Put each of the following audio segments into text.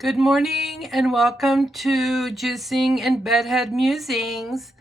Good morning and welcome to Juicing and Bedhead Musings.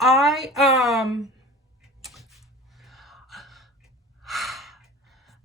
A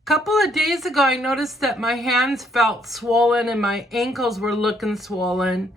couple of days ago I noticed that my hands felt swollen and my ankles were looking swollen.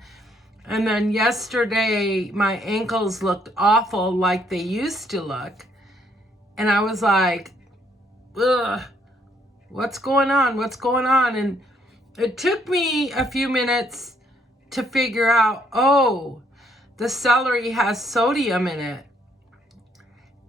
And then yesterday my ankles looked awful like they used to look. And I was like, ugh, what's going on? What's going on? And it took me a few minutes to figure out, oh, the celery has sodium in it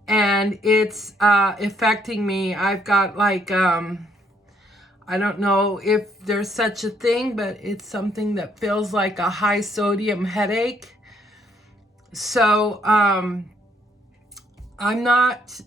and it's affecting me. I've got like, I don't know if there's such a thing, but it's something that feels like a high sodium headache. So I'm not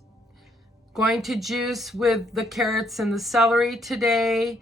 going to juice with the carrots and the celery today.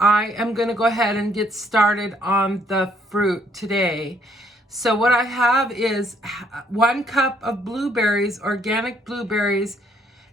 I am going to go ahead and get started on the fruit today. So what I have is 1 cup of blueberries, organic blueberries,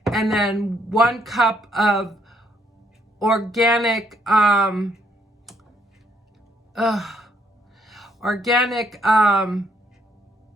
and then 1 cup of organic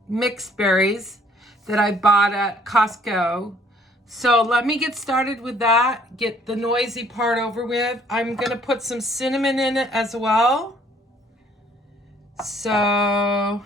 mixed berries that I bought at Costco. So let me get started with that, get the noisy part over with. I'm going to put some cinnamon in it as well. So,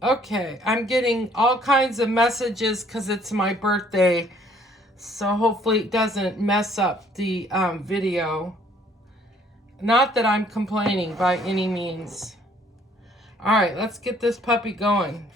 okay, I'm getting all kinds of messages because it's my birthday. So hopefully it doesn't mess up the video. Not that I'm complaining by any means. All right, let's get this puppy going.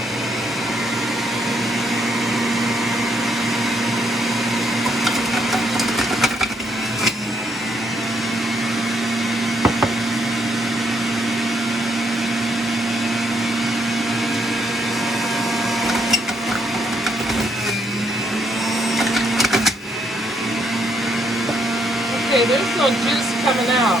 Okay, there's no juice coming out.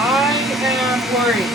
I am worried.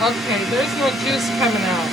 Okay, there's no juice coming out.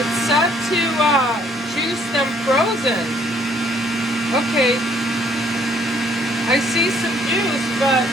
It's set to juice them frozen. Okay, I see some juice, but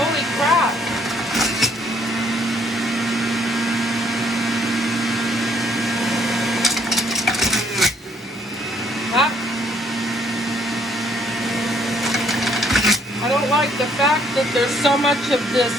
holy crap. I don't like the fact that there's so much of this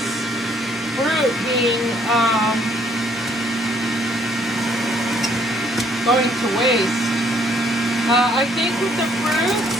fruit being going to waste. I think with the fruits,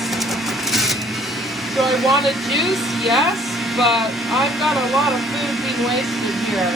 do I want a juice? Yes, but I've got a lot of food being wasted here.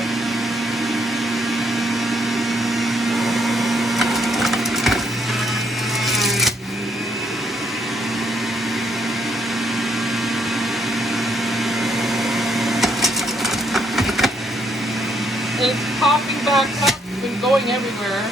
And it's popping back up and going everywhere.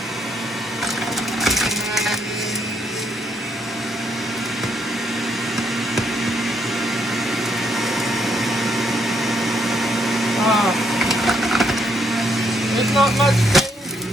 There's not much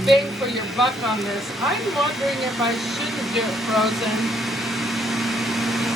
bang for your buck on this. I'm wondering if I shouldn't do it frozen.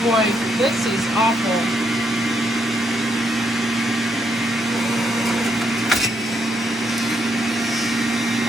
Boy, this is awful.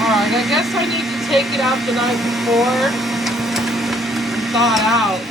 Alright, I guess I need to take it out the night before and thaw it out.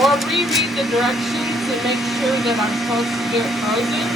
Or reread the directions and make sure that I'm supposed to do it frozen.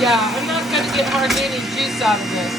Yeah, I'm not going to get hardly any juice out of this.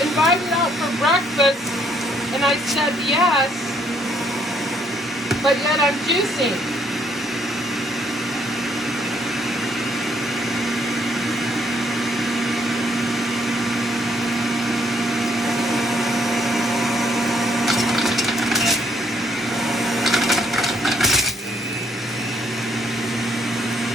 Invited out for breakfast and I said yes, but yet I'm juicing.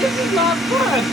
This is not good.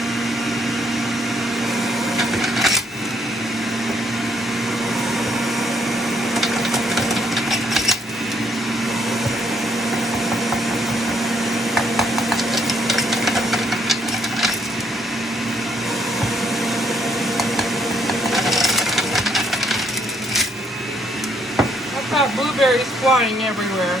I've got blueberries flying everywhere.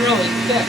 Really thick.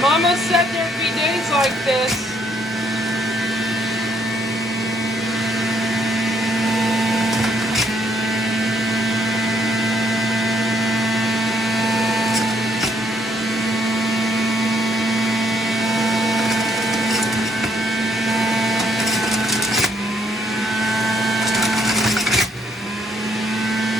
Mama said there'd be days like this.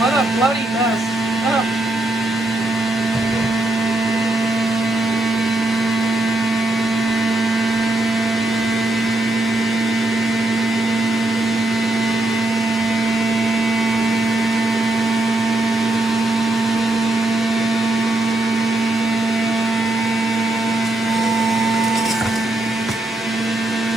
What a bloody mess. Oh.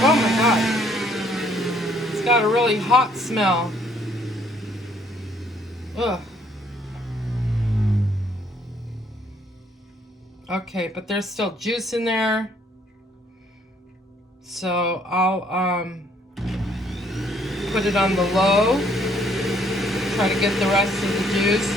Oh my God. It's got a really hot smell. Ugh. Okay, but there's still juice in there. So I'll put it on the low. Try to get the rest of the juice.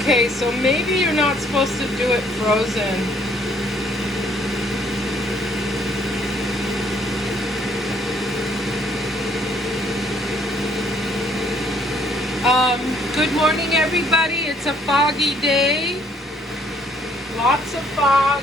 Okay, so maybe you're not supposed to do it frozen. Good morning, everybody. It's a foggy day. Lots of fog.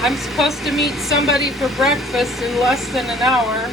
I'm supposed to meet somebody for breakfast in less than an hour.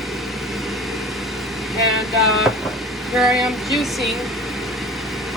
And here I am juicing.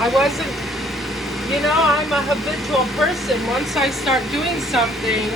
I wasn't, I'm a habitual person. Once I start doing something,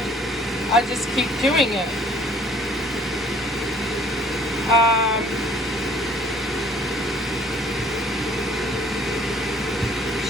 I just keep doing it.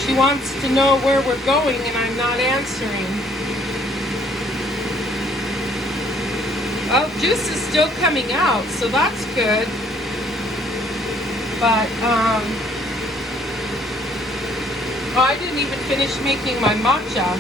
She wants to know where we're going and I'm not answering. Well, juice is still coming out, so that's good. But, I didn't even finish making my matcha.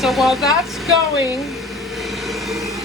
So while that's going,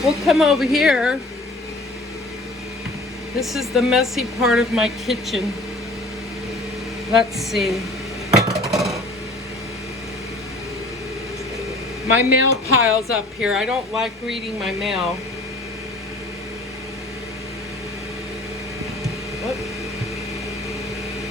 we'll come over here. This is the messy part of my kitchen. Let's see. My mail piles up here. I don't like reading my mail.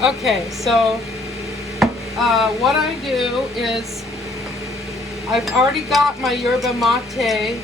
Okay, so what I do is I've already got my yerba mate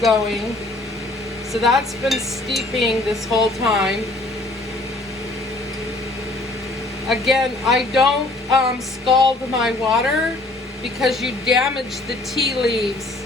going. So that's been steeping this whole time. Again, I don't scald my water because you damage the tea leaves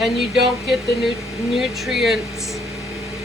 and you don't get the nutrients.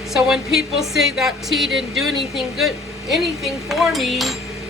So when people say that tea didn't do anything for me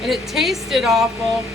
and it tasted awful,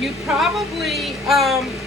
you probably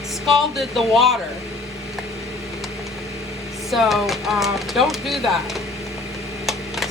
scalded the water. So don't do that.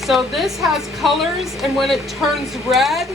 So this has colors, and when it turns red,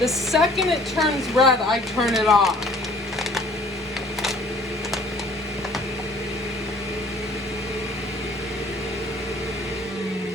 the second it turns red, I turn it off.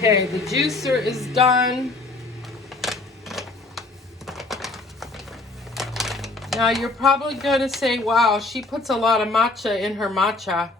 Okay, the juicer is done. Now you're probably going to say, wow, she puts a lot of matcha in her matcha.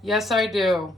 Yes, I do.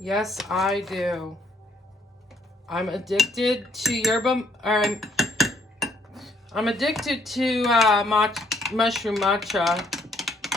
Yes, I do. I'm addicted to yerba, I'm addicted to mushroom matcha.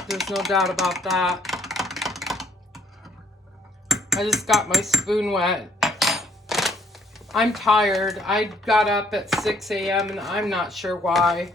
There's no doubt about that. I just got my spoon wet. I'm tired. I got up at 6 a.m. and I'm not sure why.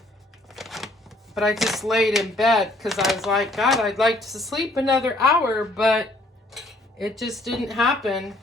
But I just laid in bed because I was like, God, I'd like to sleep another hour, but it just didn't happen.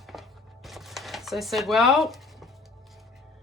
So I said, well,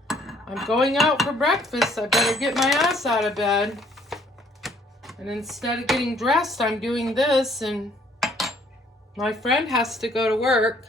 I'm going out for breakfast. I better get my ass out of bed. And instead of getting dressed, I'm doing this, and my friend has to go to work.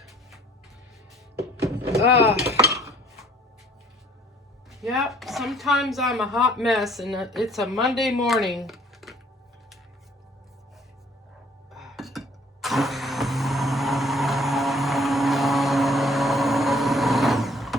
Yep, sometimes I'm a hot mess, and it's a Monday morning.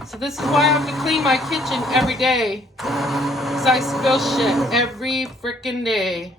So this is why I have to clean my kitchen every day. Because I spill shit every freaking day.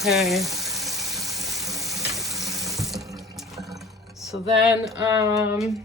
Okay. So then, I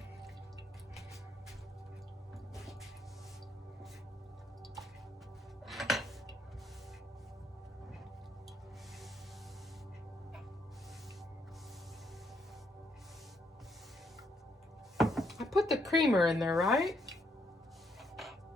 put the creamer in there, right?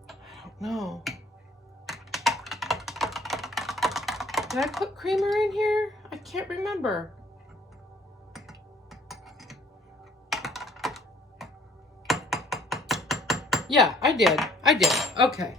I don't know. Did I put creamer in here? I can't remember. Yeah, I did. Okay.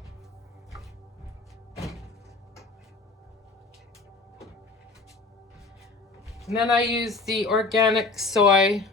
And then I use the organic soy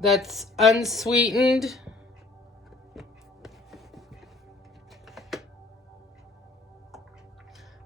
that's unsweetened.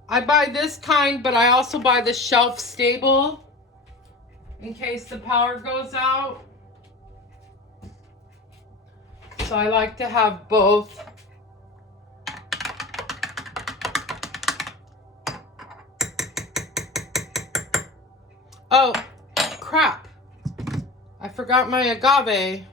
I buy this kind, but I also buy the shelf stable in case the power goes out. So I like to have both. Oh, crap. I forgot my agave.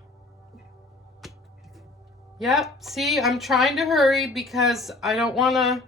Yep, see, I'm trying to hurry because I don't want to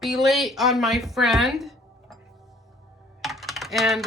be late on my friend. And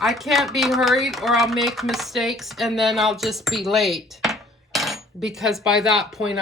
I can't be hurried or I'll make mistakes and then I'll just be late. Because by that point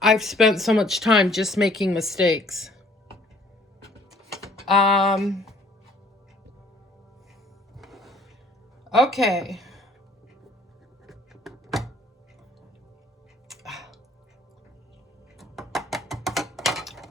I've spent so much time just making mistakes. Okay.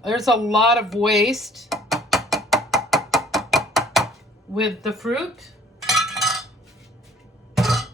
There's a lot of waste with the fruit. And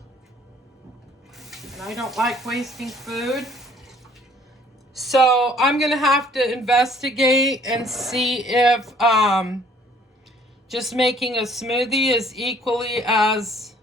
I don't like wasting food. So I'm gonna have to investigate and see if just making a smoothie is equally as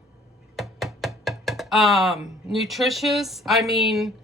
nutritious. I mean,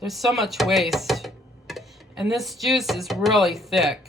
there's so much waste. And this juice is really thick.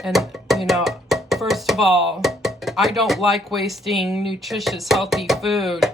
And, you know, first of all, I don't like wasting nutritious, healthy food.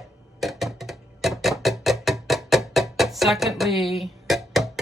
Secondly,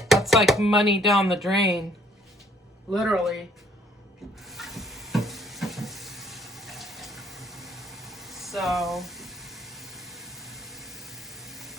that's like money down the drain. Literally. So,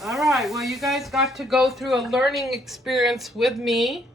all right, well, you guys got to go through a learning experience with me.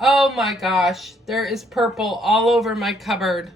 Oh my gosh, there is purple all over my cupboard.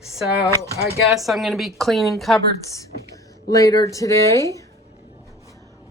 So I guess I'm going to be cleaning cupboards later today.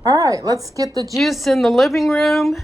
All right, let's get the juice in the living room.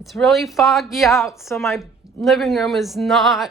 It's really foggy out, so my living room is not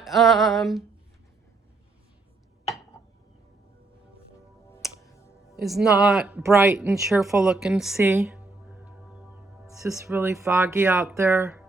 bright and cheerful looking. See, it's just really foggy out there.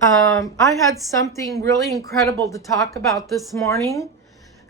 I had something really incredible to talk about this morning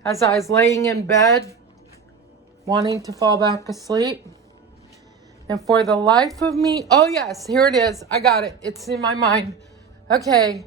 as I was laying in bed wanting to fall back asleep. And for the life of me, oh yes, here it is. I got it. It's in my mind. Okay.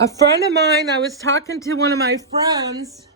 A friend of mine, I was talking to one of my friends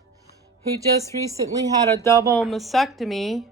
who just recently had a double mastectomy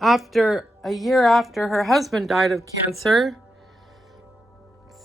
after a year after her husband died of cancer.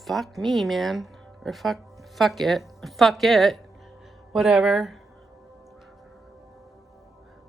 Fuck me, man. Or fuck it. Fuck it. Whatever.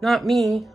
Not me.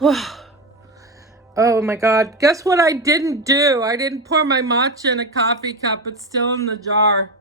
Oh my God. Guess what I didn't do? I didn't pour my matcha in a coffee cup. It's still in the jar.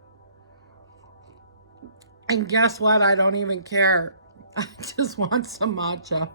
And guess what? I don't even care. I just want some matcha.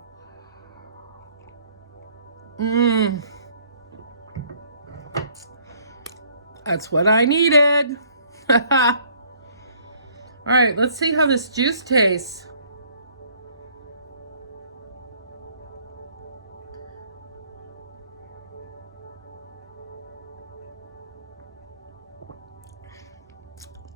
That's what I needed. All right, let's see how this juice tastes.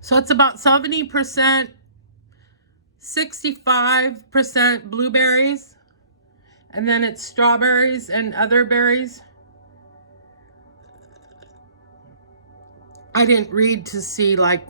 So it's about 70%, 65% blueberries, and then it's strawberries and other berries. I didn't read to see, like,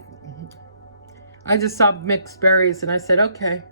I just saw mixed berries and I said, okay.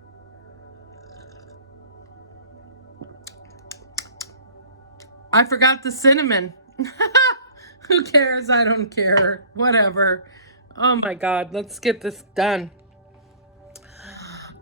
I forgot the cinnamon. Who cares? I don't care. Whatever. Oh my God, let's get this done.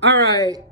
All right.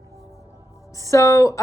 So,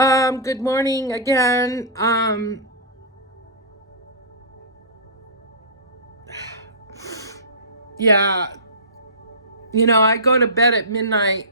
good morning again. Yeah. You know, I go to bed at midnight.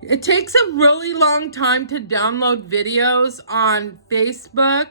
It takes a really long time to download videos on Facebook.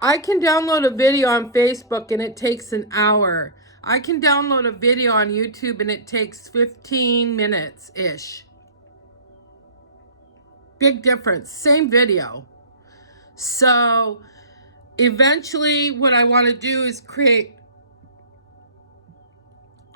I can download a video on Facebook and it takes an hour. I can download a video on YouTube and it takes 15 minutes-ish. Big difference, same video. So eventually what I want to do is create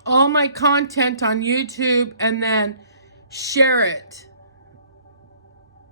all my content on YouTube and then share it.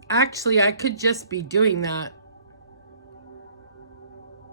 Actually, I could just be doing that.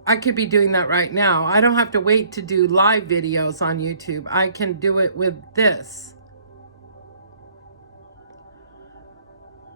I could be doing that right now. I don't have to wait to do live videos on YouTube. I can do it with this.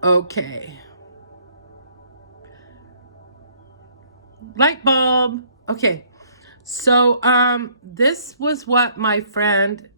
Okay. Light bulb. Okay. So, this was what my friend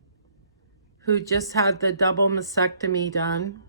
who just had the double mastectomy done.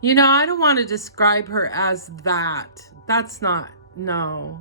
You know, I don't want to describe her as that. That's not, no.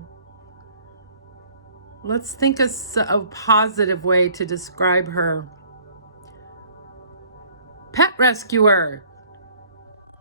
Let's think of a positive way to describe her. Pet rescuer.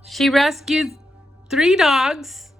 She rescued 3 dogs.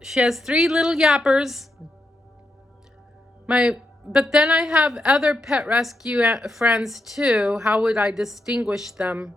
She has 3 little yappers. But then I have other pet rescue friends too. How would I distinguish them?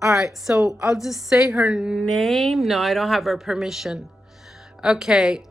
All right, so I'll just say her name. No, I don't have her permission. Okay.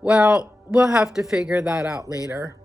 Well, we'll have to figure that out later.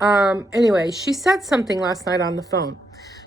Anyway, she said something last night on the phone.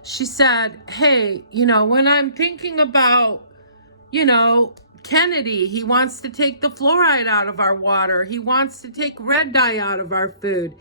She said, hey, you know, when I'm thinking about, you know, Kennedy, he wants to take the fluoride out of our water. He wants to take red dye out of our food.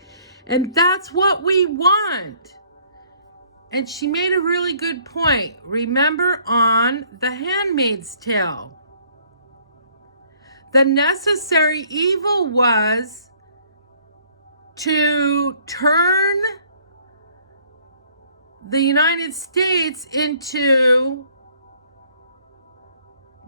And that's what we want. And she made a really good point. Remember on The Handmaid's Tale, the necessary evil was to turn the United States into,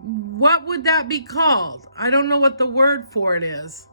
what would that be called? I don't know what the word for it is.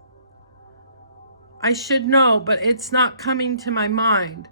I should know, but it's not coming to my mind.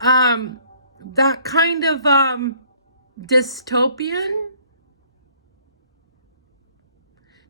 That kind of dystopian?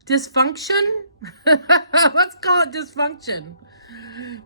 Dysfunction? Let's call it dysfunction.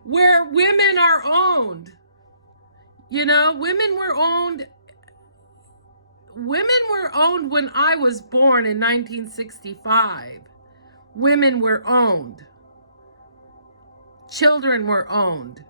Where women are owned. You know, women were owned when I was born in 1965. Women were owned. Children were owned.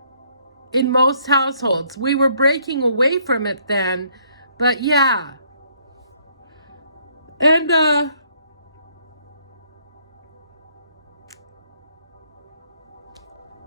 In most households. We were breaking away from it then, but yeah. And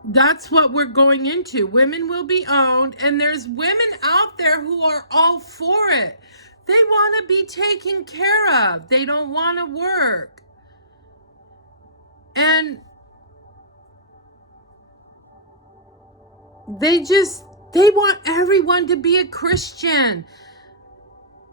that's what we're going into. Women will be owned, and there's women out there who are all for it. They want to be taken care of. They don't want to work. And they want everyone to be a Christian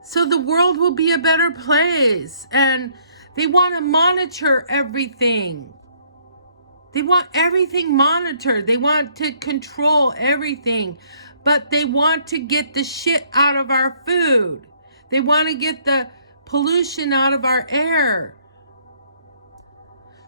so the world will be a better place. And they want to monitor everything. They want everything monitored. They want to control everything. But they want to get the shit out of our food. They want to get the pollution out of our air.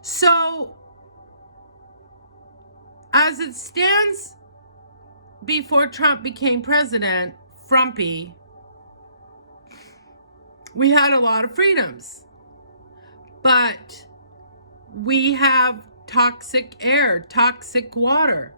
So, as it stands before Trump became president, Frumpy, we had a lot of freedoms. But we have toxic air, toxic water.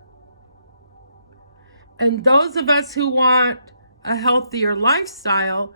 And those of us who want a healthier lifestyle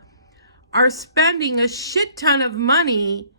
are spending a shit ton of money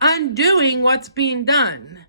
undoing what's being done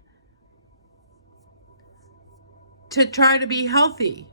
to try to be healthy.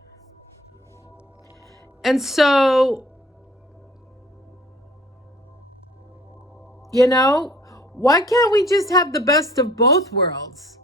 And so, you know, why can't we just have the best of both worlds?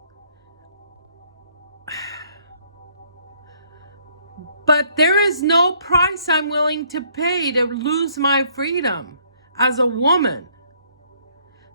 But there is no price I'm willing to pay to lose my freedom. as a woman.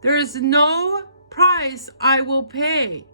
There is no price I will pay.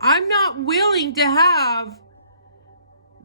I'm not willing to have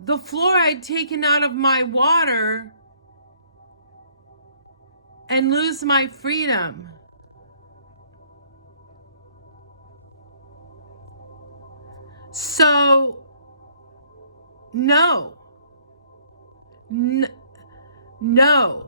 the fluoride taken out of my water and lose my freedom. So, no. No.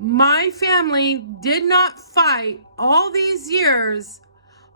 My family did not fight all these years,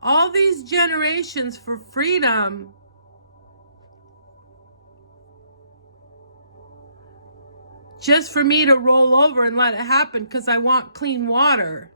all these generations for freedom just for me to roll over and let it happen because I want clean water.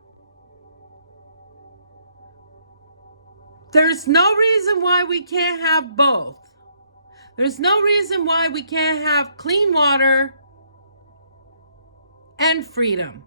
There's no reason why we can't have both. There's no reason why we can't have clean water and freedom.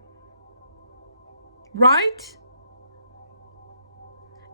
Right?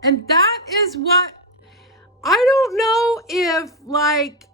And that is what, I don't know if like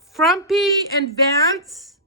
Frumpy and Vance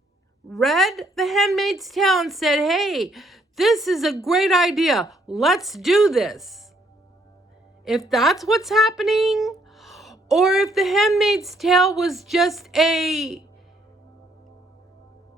read The Handmaid's Tale and said, hey, this is a great idea. Let's do this. If that's what's happening, or if The Handmaid's Tale was just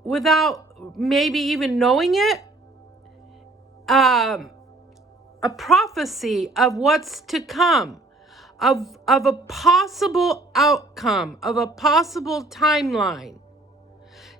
without maybe even knowing it, a prophecy of what's to come, of a possible outcome, of a possible timeline.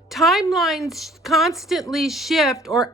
Timelines constantly shift, or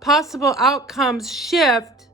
possible outcomes shift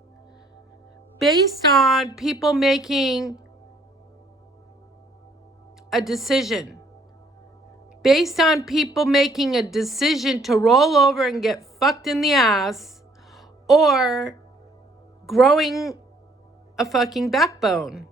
based on people making a decision. Based on people making a decision to roll over and get fucked in the ass, or growing a fucking backbone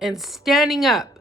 and standing up.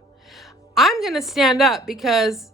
I'm going to stand up because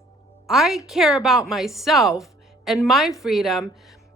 I care about myself and my freedom.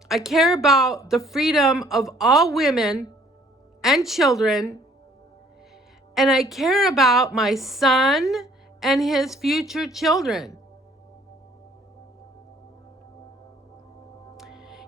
I care about the freedom of all women and children. And I care about my son and his future children.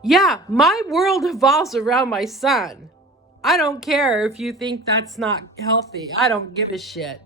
Yeah, my world revolves around my son. I don't care if you think that's not healthy. I don't give a shit.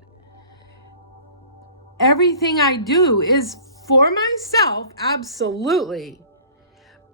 Everything I do is for myself, absolutely.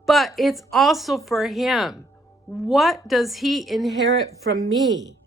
But it's also for him. What does he inherit from me?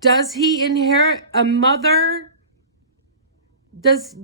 Does he inherit a mother? Does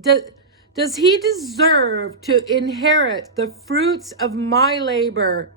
he deserve to inherit the fruits of my labor?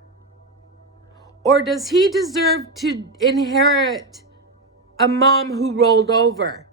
Or does he deserve to inherit a mom who rolled over?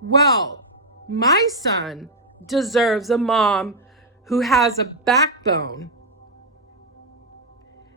Well, my son deserves a mom who has a backbone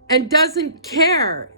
and doesn't care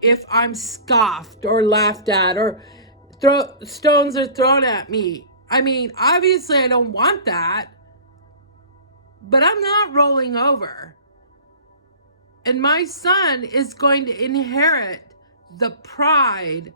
if I'm scoffed or laughed at or stones are thrown at me. I mean, obviously I don't want that, but I'm not rolling over. And my son is going to inherit the pride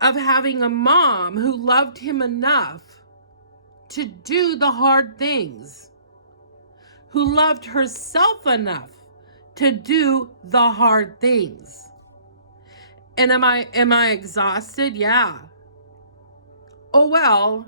of having a mom who loved him enough to do the hard things, who loved herself enough to do the hard things. And am I exhausted? Yeah. Oh well.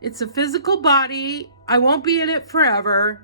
It's a physical body. I won't be in it forever.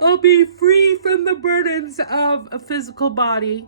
I'll be free from the burdens of a physical body.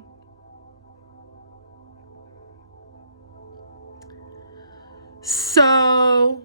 So,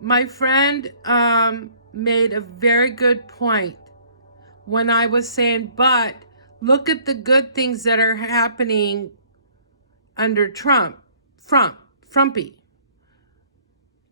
my friend made a very good point when I was saying, but look at the good things that are happening under Frumpy.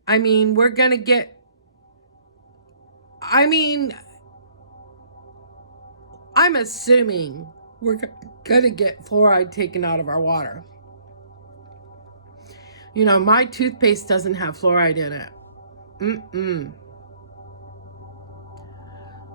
I mean, we're going to get, I'm assuming we're going to get fluoride taken out of our water. You know, my toothpaste doesn't have fluoride in it.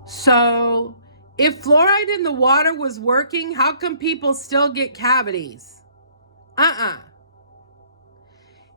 So If fluoride in the water was working, how come people still get cavities?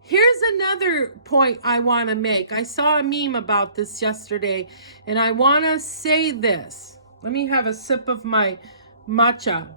Here's another point I want to make. I saw a meme about this yesterday, and I want to say this. Let me have a sip of my matcha.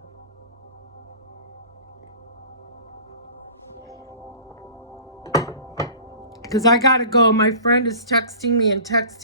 Because I got to go. My friend is texting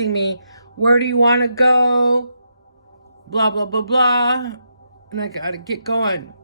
me. Where do you want to go? Blah, blah, blah, blah. And I got to get going.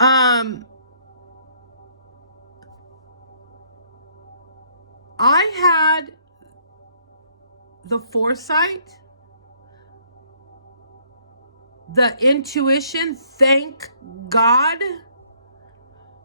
I had the foresight, the intuition, thank God.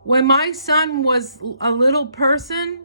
When my son was a little person,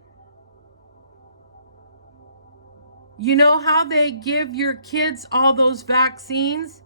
you know how they give your kids all those vaccines?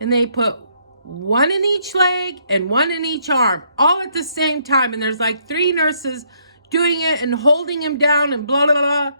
And they put one in each leg and one in each arm, all at the same time. And there's like 3 nurses doing it and holding him down and blah, blah, blah.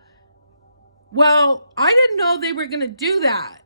Well, I didn't know they were going to do that.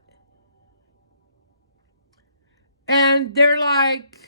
And they're like,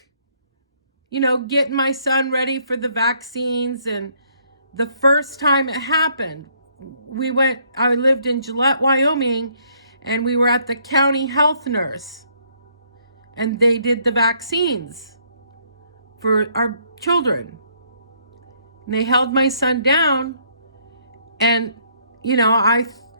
you know, getting my son ready for the vaccines. And the first time it happened, I lived in Gillette, Wyoming, and we were at the county health nurse. And they did the vaccines for our children. And they held my son down. And, you know,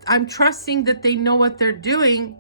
I'm trusting that they know what they're doing.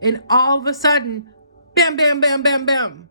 And all of a sudden, bam, bam, bam, bam, bam.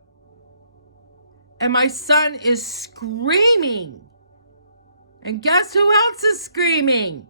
And my son is screaming. And guess who else is screaming?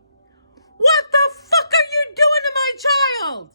What the fuck are you doing to my child?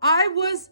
I was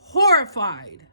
horrified.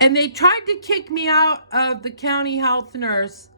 And they tried to kick me out of the county health nurse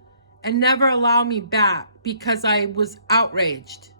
and never allow me back because I was outraged.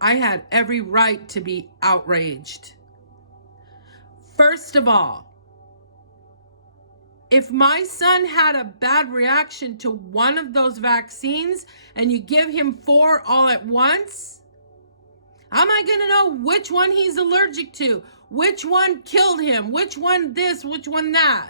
I had every right to be outraged. First of all, if my son had a bad reaction to one of those vaccines and you give him 4 all at once, how am I going to know which one he's allergic to? Which one killed him? Which one this? Which one that?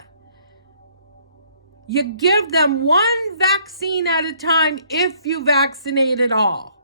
You give them one vaccine at a time if you vaccinate at all.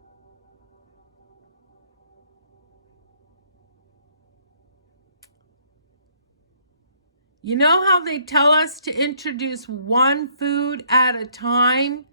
You know how they tell us to introduce one food at a time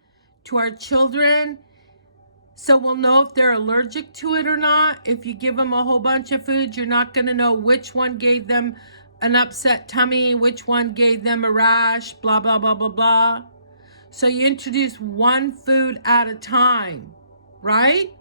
to our children so we'll know if they're allergic to it or not? If you give them a whole bunch of foods, you're not going to know which one gave them an upset tummy, which one gave them a rash, blah, blah, blah, blah, blah. So you introduce one food at a time, right?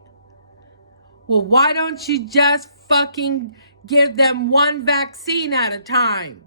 Well, why don't you just fucking give them one vaccine at a time?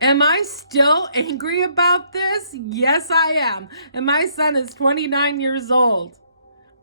Am I still angry about this? Yes, I am. And my son is 29 years old.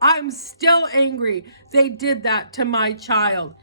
I'm still angry they did that to my child.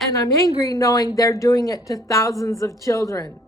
And I'm angry knowing they're doing it to thousands of children.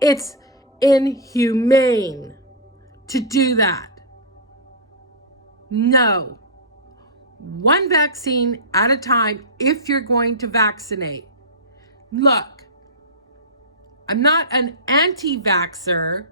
It's inhumane to do that. No. One vaccine at a time if you're going to vaccinate. Look, I'm not an anti-vaxxer,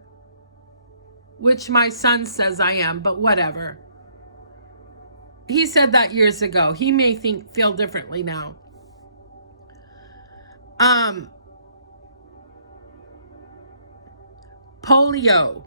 which my son says I am, but whatever. He said that years ago. He may feel differently now. Polio.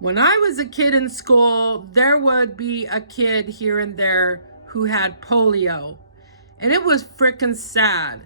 When I was a kid in school, there would be a kid here and there who had polio. And it was freaking sad.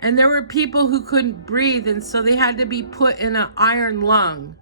And there were people who couldn't breathe, and so they had to be put in an iron lung.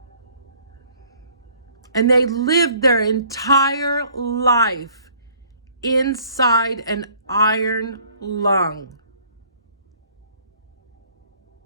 And they lived their entire life inside an iron lung.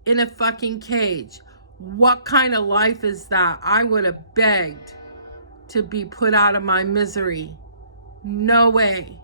In a fucking cage. What kind of life is that? I would have begged to be put out of my misery. No way.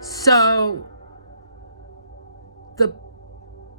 So,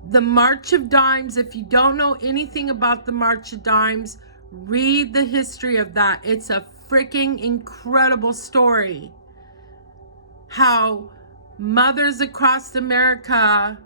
The March of Dimes, if you don't know anything about the March of Dimes, read the history of that. It's a freaking incredible story. How mothers across America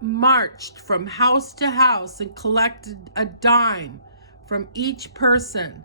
marched from house to house and collected a dime from each person.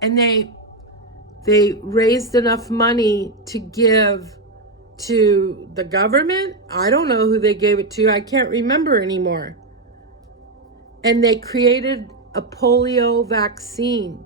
And they raised enough money to give to the government. I don't know who they gave it to. I can't remember anymore. And they created a polio vaccine.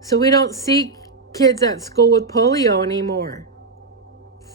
So we don't see kids at school with polio anymore.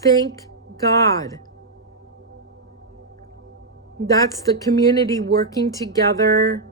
Thank God. That's the community working together.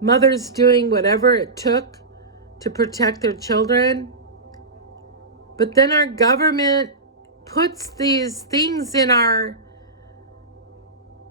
Mothers doing whatever it took to protect their children. But then our government puts these things in our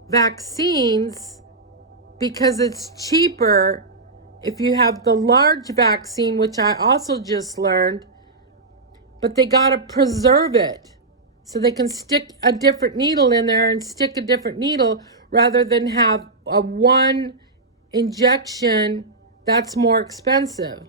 vaccines because it's cheaper if you have the large vaccine, which I also just learned, but they got to preserve it so they can stick a different needle in there and stick a different needle rather than have a one injection that's more expensive.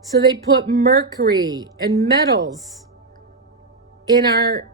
So they put mercury and metals in our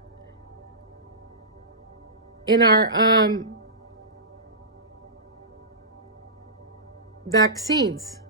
vaccines.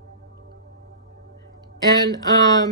And